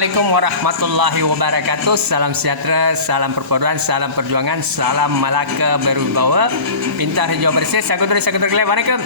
Assalamualaikum warahmatullahi wabarakatuh. Salam sejahtera, salam perpaduan, salam perjuangan, salam Malaka berwibawa, pintar hijau bersih. Saudara-saudara Waalaikum.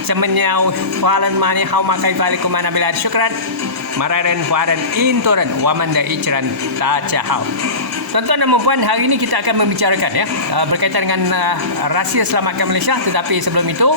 Semenyau falan mani hau makai balikum mana bila syukran. Mararen waran intoran wamanda icran tacahau. Tuan-tuan dan puan, hari ini kita akan membicarakan berkaitan dengan rahsia selamatkan Malaysia. Tetapi sebelum itu,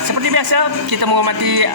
seperti biasa, kita menghormati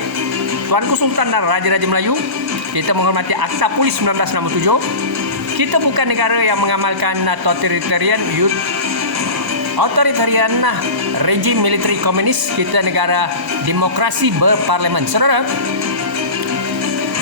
Tuanku Sultan dan Raja-Raja Melayu. Kita menghormati Akta Polis 1967. Kita bukan negara yang mengamalkan authoritarian rejim militeri komunis. Kita negara demokrasi berparlimen. Saudara,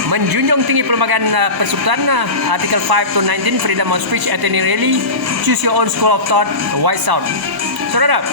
menjunjung tinggi pelbagai persekutuan, Artikel 5 to 19, freedom of speech at any rally, choose your own school of thought, wise out. Saudara,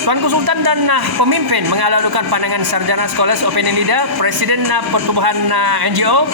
Tuanku Sultan dan pemimpin mengalu-alukan pandangan sarjana, scholars, opinion leader, presiden pertubuhan NGO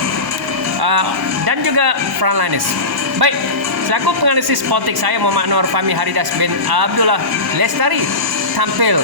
dan juga frontliners. Baik, selaku penganalisis politik saya, Muhammad Nur Fahmi Haridas bin Abdullah Lestari, tampil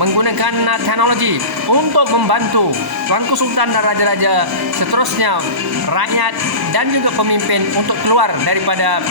menggunakan teknologi untuk membantu Tuanku Sultan dan Raja-Raja, seterusnya rakyat dan juga pemimpin untuk keluar daripada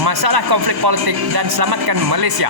masalah konflik politik dan selamatkan Malaysia.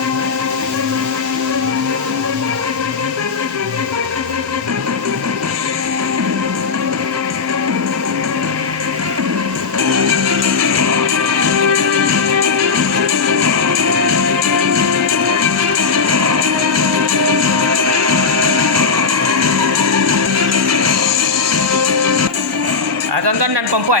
Tuan-tuan dan perempuan,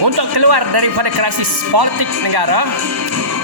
untuk keluar daripada krisis politik negara,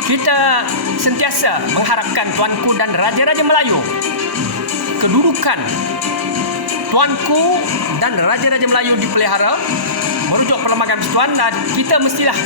kita sentiasa mengharapkan Tuanku dan Raja-Raja Melayu, kedudukan Tuanku dan Raja-Raja Melayu dipelihara merujuk Perlembagaan Persekutuan, dan kita mestilah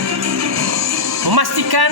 memastikan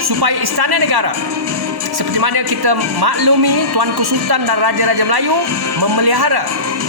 supaya Istana Negara, seperti mana kita maklumi Tuanku Sultan dan Raja-Raja Melayu memelihara.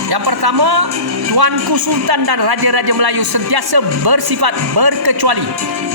Yang pertama, Tuanku Sultan dan Raja-Raja Melayu sentiasa bersifat berkecuali,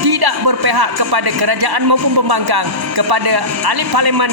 tidak berpihak kepada kerajaan maupun pembangkang, kepada ahli parlimen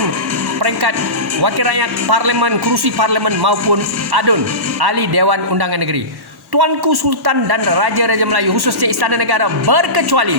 peringkat wakil rakyat, parlimen, kerusi parlimen maupun ADUN, ahli Dewan Undangan Negeri. Tuanku Sultan dan Raja-Raja Melayu, khususnya Istana Negara, berkecuali.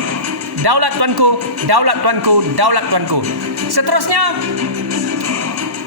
Daulat Tuanku, daulat Tuanku, daulat Tuanku. Seterusnya,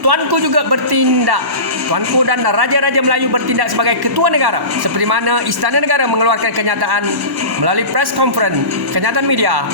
Tuanku juga bertindak, Tuanku dan Raja-Raja Melayu bertindak sebagai ketua negara, seperti mana Istana Negara mengeluarkan kenyataan melalui press conference, kenyataan media.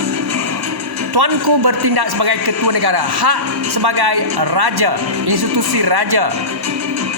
Tuanku bertindak sebagai ketua negara, hak sebagai raja, institusi raja,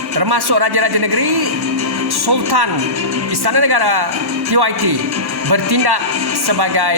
termasuk Raja-Raja Negeri, Sultan, Istana Negara, PYT, bertindak sebagai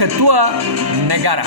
ketua negara.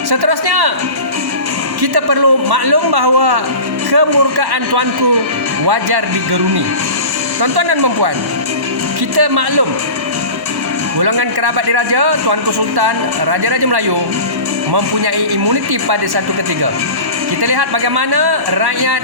Seterusnya, kita perlu maklum bahawa kemurkaan Tuanku wajar digeruni. Tuan-tuan dan puan, kita maklum golongan kerabat diraja, Tuanku Sultan, Raja-Raja Melayu mempunyai imuniti pada satu ketiga. Kita lihat bagaimana rakyat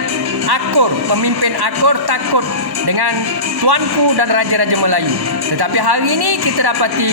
akur, pemimpin akur takut dengan Tuanku dan Raja-Raja Melayu. Tetapi hari ini kita dapati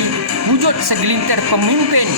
wujud segelintir pemimpin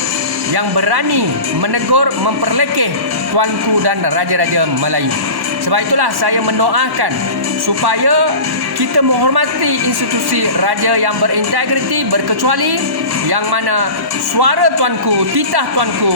yang berani menegur, memperlekeh Tuanku dan Raja-Raja Melayu. Sebab itulah saya mendoakan supaya kita menghormati institusi raja yang berintegriti, berkecuali, yang mana suara Tuanku, titah Tuanku,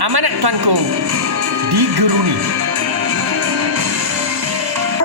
amanat Tuanku digeruni.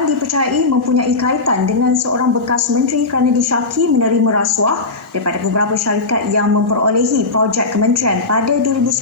Dipercayai mempunyai kaitan dengan seorang bekas menteri kerana disyaki menerima rasuah daripada beberapa syarikat yang memperolehi projek kementerian pada 2019.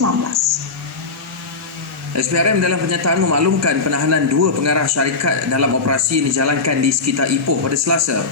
SPRM dalam pernyataan memaklumkan penahanan dua pengarah syarikat dalam operasi yang dijalankan di sekitar Ipoh pada Selasa.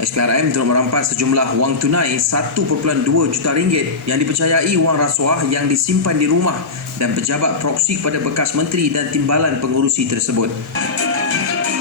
SPRM turut merampas sejumlah wang tunai 1.2 juta ringgit yang dipercayai wang rasuah yang disimpan di rumah dan pejabat proksi kepada bekas menteri dan timbalan pengurusi tersebut.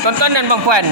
Tuan-tuan dan puan-puan,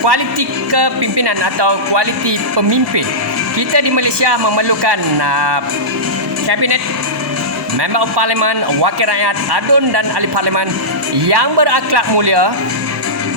kualiti kepimpinan atau kualiti pemimpin. Kita di Malaysia memerlukan kabinet, member of parliament, wakil rakyat, adun dan ahli parlimen yang berakhlak mulia,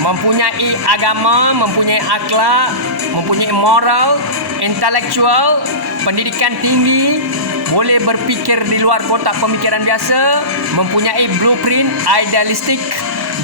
mempunyai agama, mempunyai akhlak, mempunyai moral, intelektual, pendidikan tinggi, boleh berfikir di luar kotak pemikiran biasa, mempunyai blueprint idealistik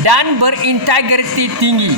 dan berintegriti tinggi,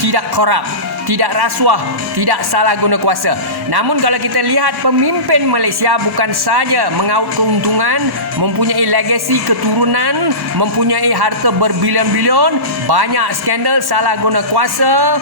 tidak korup, tidak rasuah, tidak salah guna kuasa. Namun kalau kita lihat pemimpin Malaysia bukan saja mengaut keuntungan, mempunyai legasi keturunan, mempunyai harta berbilion-bilion, banyak skandal salah guna kuasa,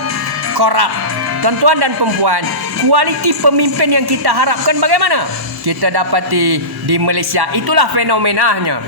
korup. Tuan-tuan dan perempuan, kualiti pemimpin yang kita harapkan bagaimana? Kita dapati di Malaysia. Itulah fenomenanya.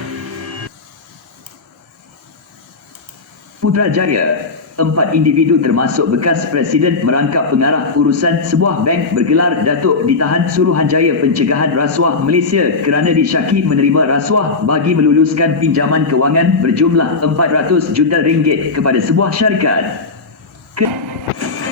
Putrajaya, 4 individu termasuk bekas Presiden merangkap pengarah urusan sebuah bank bergelar Datuk ditahan Suruhanjaya Pencegahan Rasuah Malaysia kerana disyaki menerima rasuah bagi meluluskan pinjaman kewangan berjumlah 400 juta ringgit kepada sebuah syarikat.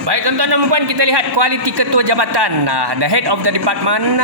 Baik tuan-tuan dan puan, kita lihat kualiti ketua jabatan, the head of the department,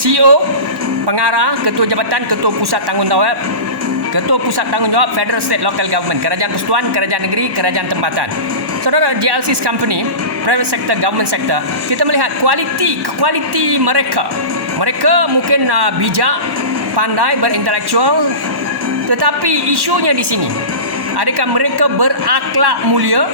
CEO, pengarah, ketua jabatan, ketua pusat tanggungjawab, ketua pusat tanggungjawab Federal State Local Government, kerajaan persekutuan, kerajaan negeri, kerajaan tempatan. Saudara, GLC's company, private sector, government sector, kita melihat kualiti mereka. Mereka mungkin bijak, pandai, berintelektual, tetapi isunya di sini, adakah mereka berakhlak mulia?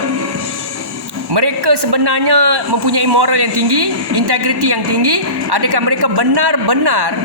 Mereka sebenarnya mempunyai moral yang tinggi, integriti yang tinggi. Adakah mereka benar-benar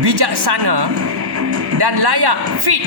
bijaksana dan layak, fit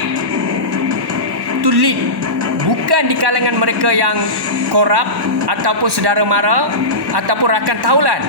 to lead? Bukan di kalangan mereka yang korup ataupun saudara mara ataupun rakan taulan.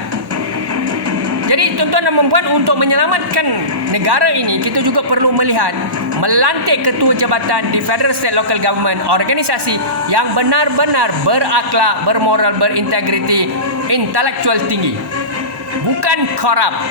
Jadi tuan-tuan dan puan, untuk menyelamatkan negara ini, kita juga perlu melihat melantik ketua jabatan di Federal State Local Government, organisasi yang benar-benar berakhlak, bermoral, berintegriti, intelektual tinggi, bukan korup.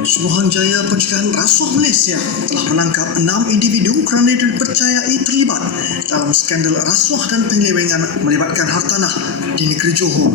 Suruhanjaya Pencegahan Rasuah Malaysia telah menangkap 6 individu kerana dipercayai terlibat dalam skandal rasuah dan penyelewengan melibatkan hartanah di negeri Johor.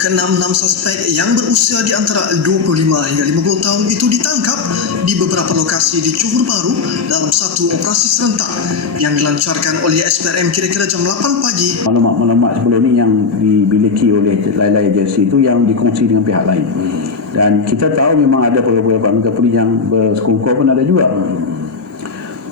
Ke-6 suspek yang berusia di antara 25 hingga 50 tahun itu ditangkap di beberapa lokasi di Johor Bahru dalam satu operasi serentak yang dilancarkan oleh SPRM kira-kira jam 8 pagi. Maklumat sebelum ini yang dimiliki oleh lain-lain agensi itu yang dikongsi dengan pihak lain. Dan kita tahu memang ada beberapa anggota polis yang bersekongkol pun ada juga.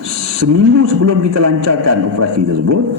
Seminggu sebelum kita lancarkan operasi tersebut,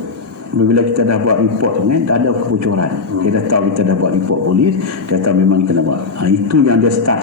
bila kita dah buat report sebenarnya, dah ada kebocoran. Kita dah tahu kita dah buat report polis, dia tahu memang kita dah buat. Itu yang dia start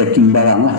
packing barang lah.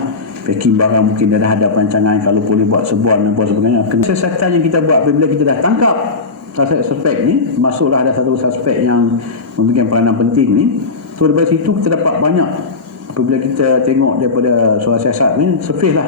Packing barang mungkin dia dah ada perancangan kalau polis buat sebuah dan sebagainya. Siasatan yang kita buat apabila kita dah tangkap suspek ni, masuklah ada satu suspek yang memberikan peranan penting ni. So dari situ kita dapat banyak. Apabila kita tengok daripada suara siasat ni, survey lah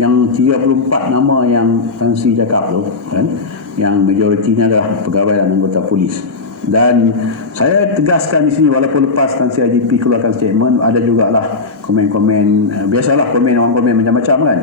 yang 34 nama yang Tan Sri cakap tu kan, yang majoritinya adalah pegawai dan anggota polis. Dan saya tegaskan di sini, walaupun lepas Tan Sri IGP keluarkan statement, ada jugalah komen-komen, biasalah orang komen macam-macam kan.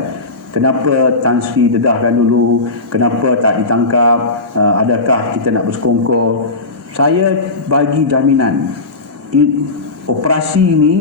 Kenapa Tan Sri dedahkan dulu, kenapa tak ditangkap, adakah kita nak bersekongkol. Saya bagi jaminan operasi ini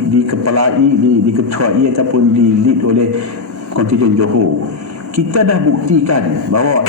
dikepalai, diketuai ataupun di lead oleh kontingen Johor. Kita dah buktikan bahawa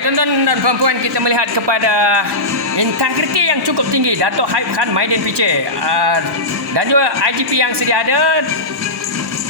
Tuan-tuan dan puan-puan, kita melihat kepada integriti yang cukup tinggi, Datuk Haib Khan Maidin PC, dan juga IGP yang sedia ada,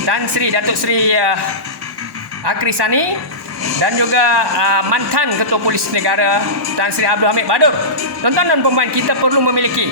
Tan Sri Datuk Sri Akrisani, dan juga mantan Ketua Polis Negara Tan Sri Abdul Hamid Badur. Tuan-tuan dan puan-puan, kita perlu memiliki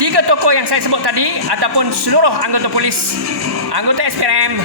3 tokoh yang saya sebut tadi ataupun seluruh anggota polis, anggota SPRM,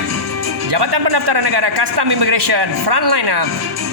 Jabatan Pendaftaran Negara, Custom Immigration, frontliner,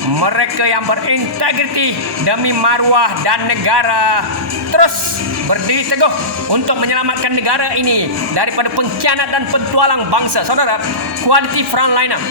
mereka yang berintegriti demi maruah dan negara, terus berdiri teguh untuk menyelamatkan negara ini daripada pengkhianat dan pentualang bangsa. Saudara, quality frontliner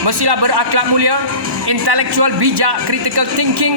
mestilah berakhlak mulia, intelektual bijak, critical thinking,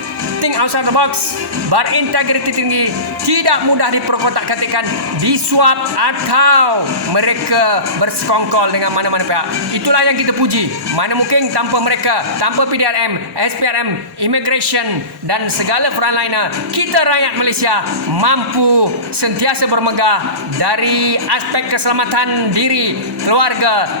think outside the box, berintegriti tinggi, tidak mudah diperkotak-katikan, disuap atau mereka bersekongkol dengan mana-mana pihak. Itulah yang kita puji. Mana mungkin tanpa mereka, tanpa PDRM, SPRM, immigration dan segala frontliner, kita rakyat Malaysia mampu sentiasa bermegah dari aspek keselamatan diri, keluarga,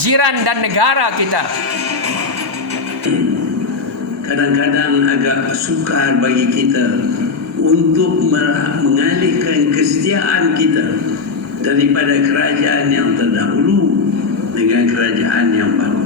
jiran dan negara kita. Kadang-kadang agak sukar bagi kita untuk mengalihkan kesetiaan kita daripada kerajaan yang terdahulu dengan kerajaan yang baru.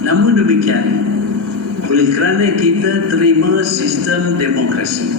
Namun demikian, oleh kerana kita terima sistem demokrasi,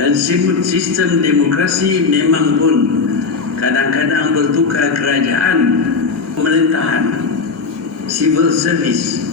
dan sistem demokrasi memang pun kadang-kadang bertukar kerajaan, pemerintahan, civil service,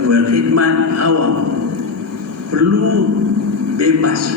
berkhidmat awam perlu bebas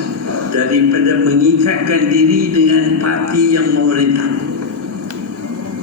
daripada mengikatkan diri dengan parti yang memerintah.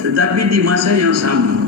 Tetapi di masa yang sama,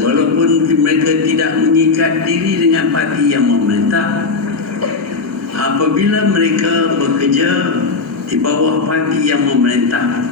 walaupun mereka tidak mengikat diri dengan parti yang memerintah, apabila mereka bekerja di bawah parti yang memerintah,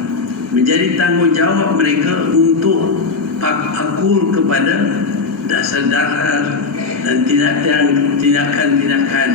menjadi tanggungjawab mereka untuk patuh kepada dasar-dasar dan tindakan-tindakan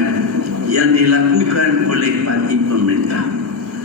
yang dilakukan oleh parti pemerintah.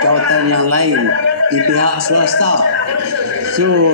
Jawatan yang lain di pihak swasta. So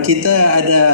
kita ada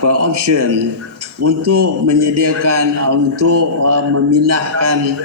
option untuk menyediakan untuk memindahkan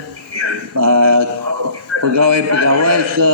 pegawai-pegawai ke.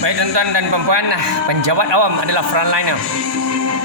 Baik tuan-tuan dan puan-puan, penjawat awam adalah frontliner.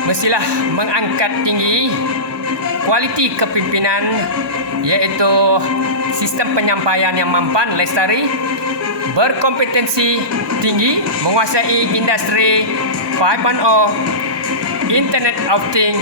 Mestilah mengangkat tinggi kualiti kepimpinan, iaitu sistem penyampaian yang mampan, lestari, berkompetensi tinggi, menguasai industri 5.0, Internet of Things,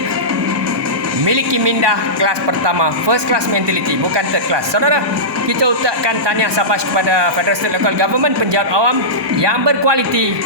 miliki mindah kelas pertama, first class mentality, bukan third class. Saudara, kita ucapkan tahniah sabash kepada Federal State Local Government, penjawat awam yang berkualiti,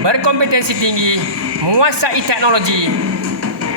berkompetensi tinggi, menguasai teknologi,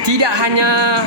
tidak hanya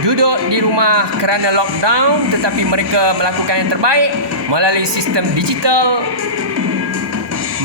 duduk di rumah kerana lockdown, tetapi mereka melakukan yang terbaik melalui sistem digital,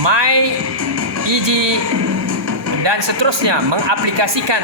MyEG dan seterusnya, mengaplikasikan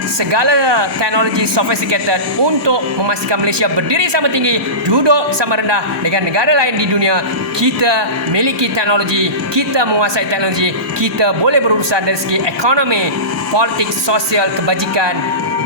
segala teknologi sophisticated untuk memastikan Malaysia berdiri sama tinggi, duduk sama rendah dengan negara lain di dunia. Kita miliki teknologi, kita menguasai teknologi, kita boleh berurusan dari segi ekonomi, politik, sosial, kebajikan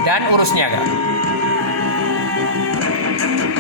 dan urus niaga.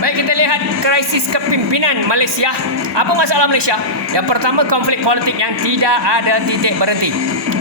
Baik, kita lihat krisis kepimpinan Malaysia. Apa masalah Malaysia? Yang pertama, konflik politik yang tidak ada titik berhenti.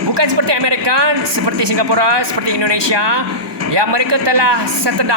Bukan seperti Amerika, seperti Singapura, seperti Indonesia, yang mereka telah settle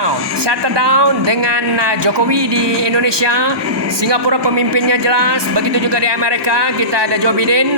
down dengan Jokowi di Indonesia. Singapura pemimpinnya jelas, begitu juga di Amerika kita ada Joe Biden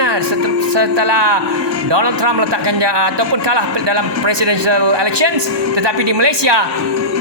setelah Donald Trump letakkan ataupun kalah dalam presidential elections. Tetapi di Malaysia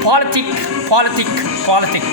politik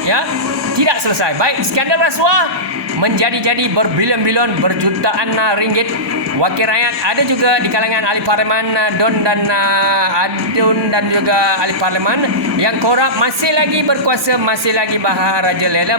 ya, tidak selesai. Baik, skandal rasuah menjadi-jadi berbilion-bilion, berjutaan ringgit. Wakil rakyat ada juga di kalangan ahli parlimen, Adun dan juga ahli parlimen yang korup, masih lagi berkuasa, masih lagi bermaharaja lela,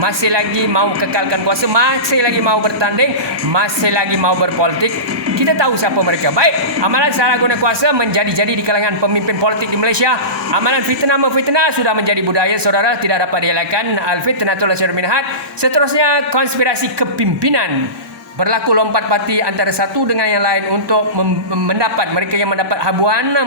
masih lagi mau kekalkan kuasa, masih lagi mau bertanding, masih lagi mau berpolitik. Kita tahu siapa mereka. Baik, amalan salah guna kuasa menjadi-jadi di kalangan pemimpin politik di Malaysia. Amalan fitnah sudah menjadi budaya, saudara, tidak dapat dielakkan. Al-fitnatul asyarru min had. Seterusnya, konspirasi kepimpinan berlaku lompat parti antara satu dengan yang lain untuk mendapat, mereka yang mendapat habuana,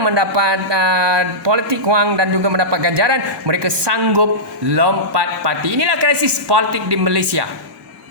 mendapat politik wang dan juga mendapat ganjaran, mereka sanggup lompat parti. Inilah krisis politik di Malaysia.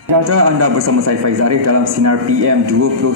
Kata anda bersama saya Faiz Arif dalam Sinar PM 29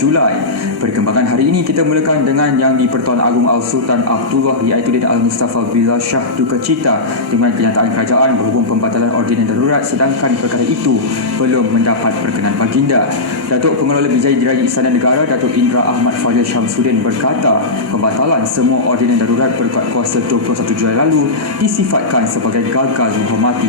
Julai. Perkembangan hari ini kita mulakan dengan Yang di-Pertuan Agong Al-Sultan Abdullah iaitu Datuk Al-Mustafa Billah Shah duka cita dengan kenyataan kerajaan berhubung pembatalan ordinan darurat sedangkan perkara itu belum mendapat perkenan baginda. Datuk Pengelola Bijaya Diraja Istana Negara Datuk Indra Ahmad Fadil Syamsuddin berkata pembatalan semua ordinan darurat berkuat kuasa 21 Julai lalu disifatkan sebagai gagal menghormati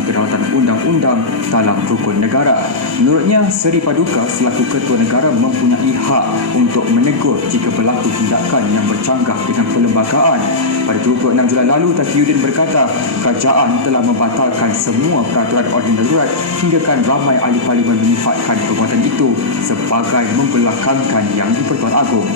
kedaulatan undang-undang dalam rukun negara. Menurutnya, Seri Paduka selaku Ketua Negara mempunyai hak untuk menegur jika berlaku tindakan yang bercanggah dengan perlembagaan. Pada 26 Julai lalu, Taqiyuddin berkata kerajaan telah membatalkan semua peraturan ordinan darurat hinggakan ramai ahli parlimen menyifatkan perbuatan itu sebagai membelakangkan Yang di-Pertuan Agong.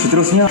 Seterusnya,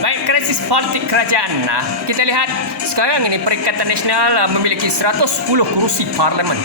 Baik, krisis politik kerajaan. Kita lihat sekarang ini Perikatan Nasional memiliki 110 kerusi parlimen.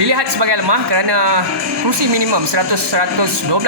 Dilihat sebagai lemah kerana kerusi minimum 112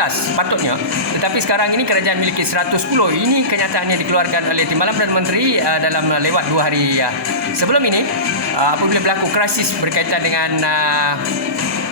sepatutnya. Tetapi sekarang ini kerajaan memiliki 110. Ini kenyataan yang dikeluarkan oleh Timbalan Perdana Menteri dalam lewat 2 hari sebelum ini. Apabila berlaku krisis berkaitan dengan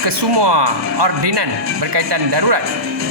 kesemua ordinan berkaitan darurat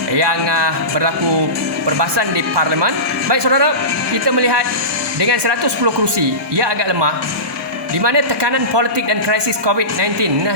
yang berlaku perbahasan di Parlimen. Baik saudara, kita melihat dengan 110 kerusi, ia agak lemah di mana tekanan politik dan krisis COVID-19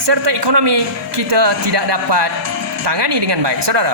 serta ekonomi kita tidak dapat tangani dengan baik. Saudara,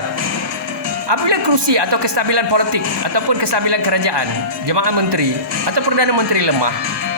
apabila kerusi atau kestabilan politik ataupun kestabilan kerajaan, jemaah menteri atau Perdana Menteri lemah,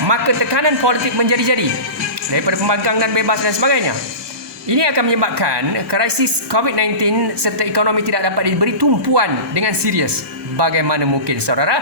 maka tekanan politik menjadi-jadi daripada pembangkang dan bebas dan sebagainya. Ini akan menyebabkan krisis COVID-19 serta ekonomi tidak dapat diberi tumpuan dengan serius. Bagaimana mungkin saudara?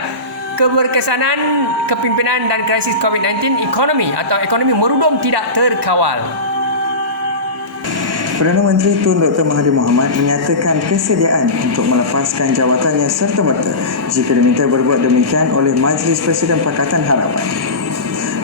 Keberkesanan kepimpinan dan krisis COVID-19, ekonomi merudum tidak terkawal. Perdana Menteri Tun Dr. Mahathir Mohamad menyatakan kesediaan untuk melepaskan jawatannya serta-merta jika diminta berbuat demikian oleh Majlis Presiden Pakatan Harapan.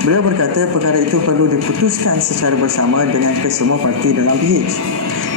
Beliau berkata perkara itu perlu diputuskan secara bersama dengan kesemua parti dalam PH.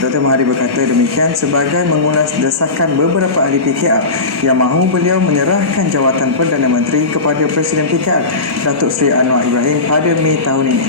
Dr. Mahathir berkata demikian sebagai mengulas desakan beberapa ahli PKR yang mahu beliau menyerahkan jawatan Perdana Menteri kepada Presiden PKR, Datuk Seri Anwar Ibrahim pada Mei tahun ini.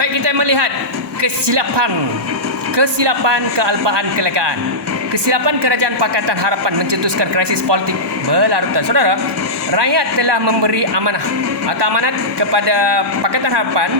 Baik, kita melihat kesilapan, kealpaan, kelegaan. Kesilapan Kerajaan Pakatan Harapan mencetuskan krisis politik berlarutan. Saudara, rakyat telah memberi amanat kepada Pakatan Harapan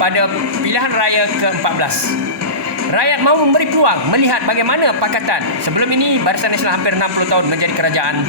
pada pilihan raya ke-14. Rakyat mahu memberi peluang melihat bagaimana Pakatan. Sebelum ini Barisan Nasional hampir 60 tahun menjadi kerajaan.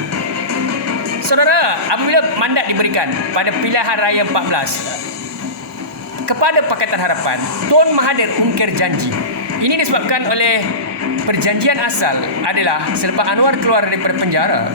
Saudara, apabila mandat diberikan pada pilihan raya 14 kepada Pakatan Harapan, Tun Mahathir ungkir janji. Ini disebabkan oleh perjanjian asal adalah selepas Anwar keluar daripada penjara,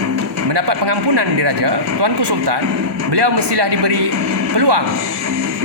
mendapat pengampunan diraja, Tuanku Sultan, beliau mestilah diberi peluang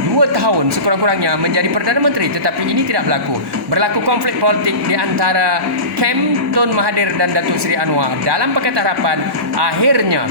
2 tahun sekurang-kurangnya menjadi Perdana Menteri, tetapi ini tidak berlaku. Berlaku konflik politik di antara kem Tun Mahathir dan Datuk Seri Anwar dalam Pakatan Harapan. Akhirnya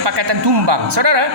Pakatan tumbang. Saudara,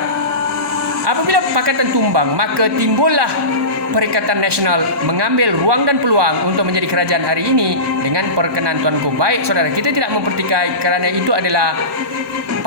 apabila Pakatan tumbang, maka timbullah Perikatan Nasional mengambil ruang dan peluang untuk menjadi kerajaan hari ini dengan perkenan Tuanku. Baik saudara, kita tidak mempertikai kerana itu adalah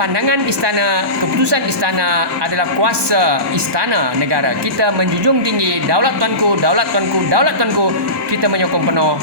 pandangan istana, keputusan istana adalah kuasa istana negara. Kita menjunjung tinggi daulat Tuanku, daulat Tuanku, daulat Tuanku. Kita menyokong penuh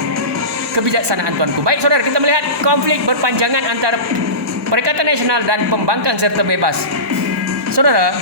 kebijaksanaan Tuanku. Baik saudara, kita melihat konflik berpanjangan antara Perikatan Nasional dan pembangkang serta bebas. Saudara,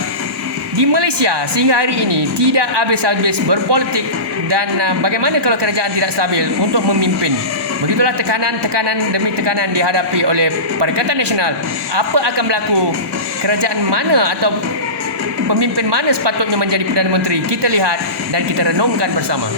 di Malaysia sehingga hari ini tidak habis-habis berpolitik dan bagaimana kalau kerajaan tidak stabil untuk memimpin. Begitulah tekanan demi tekanan dihadapi oleh Perikatan Nasional. Apa akan berlaku? Kerajaan mana atau pemimpin mana sepatutnya menjadi Perdana Menteri? Kita lihat dan kita renungkan bersama.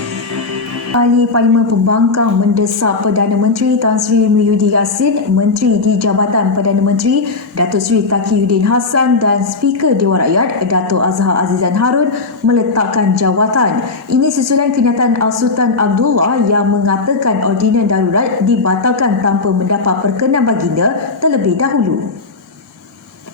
Ahli Parlimen Pembangkang mendesak Perdana Menteri Tan Sri Muhyiddin Yassin, Menteri di Jabatan Perdana Menteri Datuk Seri Taqiyuddin Hassan dan Speaker Dewan Rakyat Datuk Azhar Azizan Harun meletakkan jawatan. Ini susulan kenyataan Al-Sultan Abdullah yang mengatakan ordinan darurat dibatalkan tanpa mendapat perkenan baginda terlebih dahulu.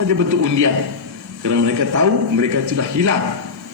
Ada bentuk undian kerana mereka tahu mereka sudah hilang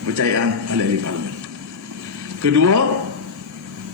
kepercayaan oleh ahli parlimen. Kedua,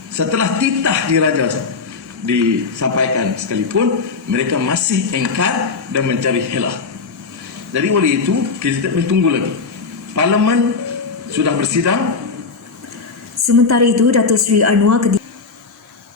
setelah titah diraja disampaikan sekalipun, mereka masih engkar dan mencari helah. Jadi oleh itu, kita tidak boleh tunggu lagi. Parlimen sudah bersidang. Sementara itu, Datuk Seri Anwar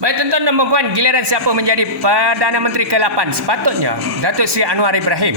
Baik tuan-tuan dan puan, giliran siapa menjadi Perdana Menteri ke-8? Sepatutnya Datuk Seri Anwar Ibrahim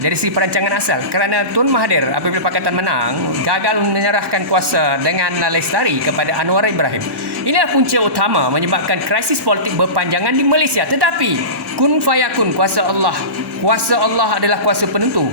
dari segi perancangan asal, kerana Tun Mahathir apabila Pakatan menang gagal menyerahkan kuasa dengan lestari kepada Anwar Ibrahim. Inilah punca utama menyebabkan krisis politik berpanjangan di Malaysia. Tetapi kun fayakun, kuasa Allah adalah kuasa penentu.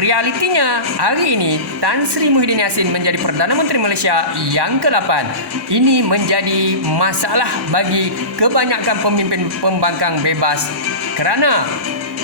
Realitinya hari ini Tan Sri Muhyiddin Yassin menjadi Perdana Menteri Malaysia yang ke-8. Ini menjadi masalah bagi kebanyakan pemimpin pembangkang bebas kerana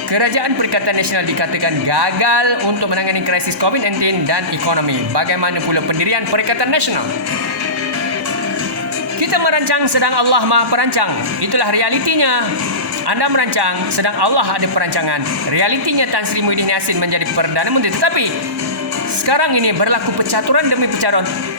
Kerajaan Perikatan Nasional dikatakan gagal untuk menangani krisis COVID-19 dan ekonomi. Bagaimana pula pendirian Perikatan Nasional? Kita merancang sedang Allah Maha Perancang. Itulah realitinya. Anda merancang sedang Allah ada perancangan. Realitinya Tan Sri Muhyiddin Yassin menjadi Perdana Menteri. Tetapi sekarang ini berlaku percaturan demi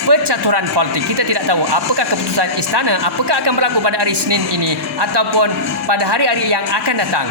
percaturan politik. Kita tidak tahu apakah keputusan istana, apakah akan berlaku pada hari Senin ini ataupun pada hari-hari yang akan datang.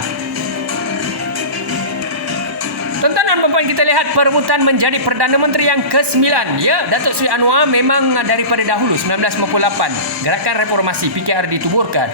Tuan-tuan dan puan, kita lihat perebutan menjadi Perdana Menteri yang ke-9. Ya, Datuk Seri Anwar memang daripada dahulu 1998 Gerakan Reformasi PKR dituburkan.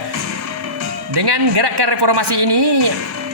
Dengan gerakan reformasi ini,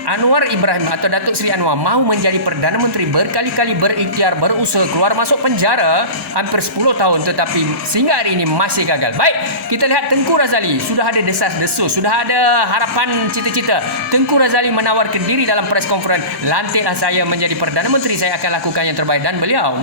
Anwar Ibrahim atau Datuk Seri Anwar mahu menjadi Perdana Menteri, berkali-kali berikhtiar, berusaha keluar masuk penjara hampir 10 tahun tetapi sehingga hari ini masih gagal. Baik, kita lihat Tengku Razali, sudah ada desas-desus, sudah ada harapan cita-cita. Tengku Razali menawarkan diri dalam press conference, lantiklah saya menjadi Perdana Menteri, saya akan lakukan yang terbaik, dan beliau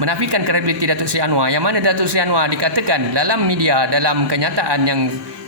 menafikan kredibiliti Datuk Seri Anwar, yang mana Datuk Seri Anwar dikatakan dalam media, dalam kenyataan yang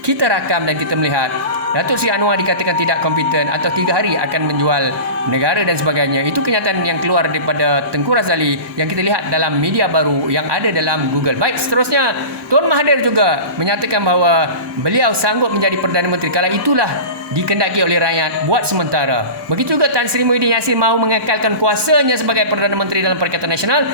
kita rakam dan kita melihat, Datuk Seri Anwar dikatakan tidak kompeten atau 3 hari akan menjual negara dan sebagainya. Itu kenyataan yang keluar daripada Tengku Razali yang kita lihat dalam media baru yang ada dalam Google. Baik, seterusnya Tun Mahathir juga menyatakan bahawa beliau sanggup menjadi Perdana Menteri kalau itulah dikendaki oleh rakyat buat sementara. Begitu juga Tan Sri Muhyiddin Yassin mahu mengekalkan kuasanya sebagai Perdana Menteri dalam Perikatan Nasional,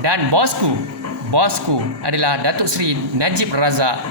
dan bosku adalah Datuk Seri Najib Razak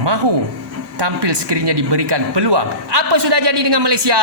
mahu tampil sekiranya diberikan peluang. Apa sudah jadi dengan Malaysia?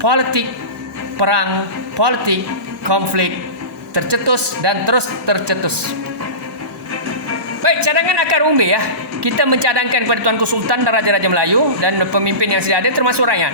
Politik perang, politik konflik tercetus dan terus tercetus. Baik, cadangan akar umbi ya. Kita mencadangkan kepada Tuanku Sultan dan Raja-Raja Melayu dan pemimpin yang sudah ada termasuk rakyat.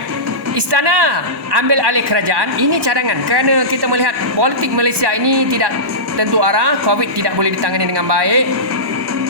Istana ambil alih kerajaan, ini cadangan kerana kita melihat politik Malaysia ini tidak tentu arah, COVID tidak boleh ditangani dengan baik,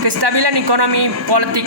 kestabilan ekonomi politik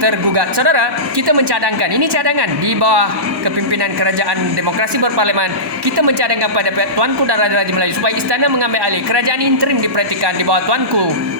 tergugat. Saudara, kita mencadangkan, ini cadangan di bawah kepimpinan Kerajaan Demokrasi Berparlimen, kita mencadangkan pada Tuanku dan Raja-Raja Melayu supaya istana mengambil alih kerajaan interim dipraktikkan di bawah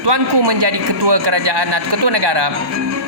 Tuanku menjadi ketua kerajaan atau ketua negara,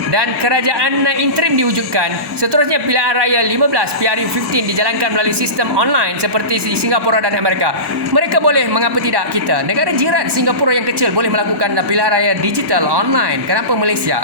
dan kerajaan interim diwujudkan. Seterusnya pilihan raya 15 PRU15 dijalankan melalui sistem online seperti di Singapura dan Amerika. Mereka boleh, mengapa tidak kita? Negara jiran Singapura yang kecil boleh melakukan pilihan raya digital online. Kenapa Malaysia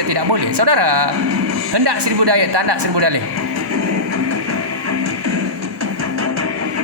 tidak boleh? Saudara, hendak seribu daya, tak ada seribu dalih.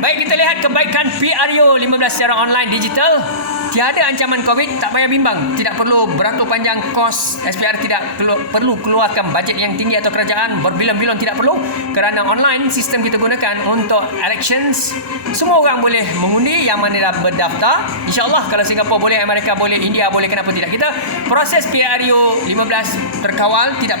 Baik, kita lihat kebaikan PRU15 secara online digital. Tiada ancaman COVID, tak payah bimbang. Tidak perlu beratur panjang kos. SPR tidak perlu keluarkan bajet yang tinggi atau kerajaan berbilion-bilion, tidak perlu. Kerana online sistem kita gunakan untuk elections. Semua orang boleh mengundi yang mana dah berdaftar. InsyaAllah kalau Singapura boleh, Amerika boleh, India boleh, kenapa tidak kita? Proses PRU15 terkawal, tidak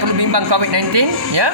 perlu bimbang COVID-19 ya.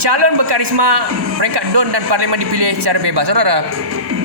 Calon berkarisma peringkat DUN dan Parlimen dipilih secara bebas. Saudara,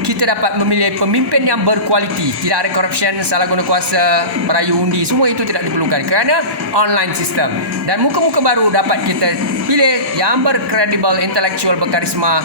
kita dapat memilih pemimpin yang berkualiti, tidak ada korupsi, salah guna kuasa, merayu undi, semua itu tidak diperlukan kerana online sistem. Dan muka-muka baru dapat kita pilih yang berkredibel, intelektual, berkarisma,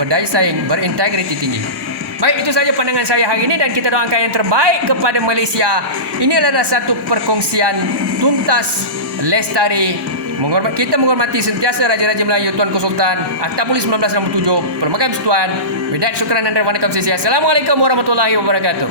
berdaya saing, berintegriti tinggi. Baik, itu saja pandangan saya hari ini dan kita doakan yang terbaik kepada Malaysia. Ini adalah satu perkongsian tuntas, lestari. Kita menghormati sentiasa Raja-Raja Melayu Tuanku Sultan Atabuli 1967, Pelbagai Persatuan. Bidak syukran dan terima kasih. Assalamualaikum warahmatullahi wabarakatuh.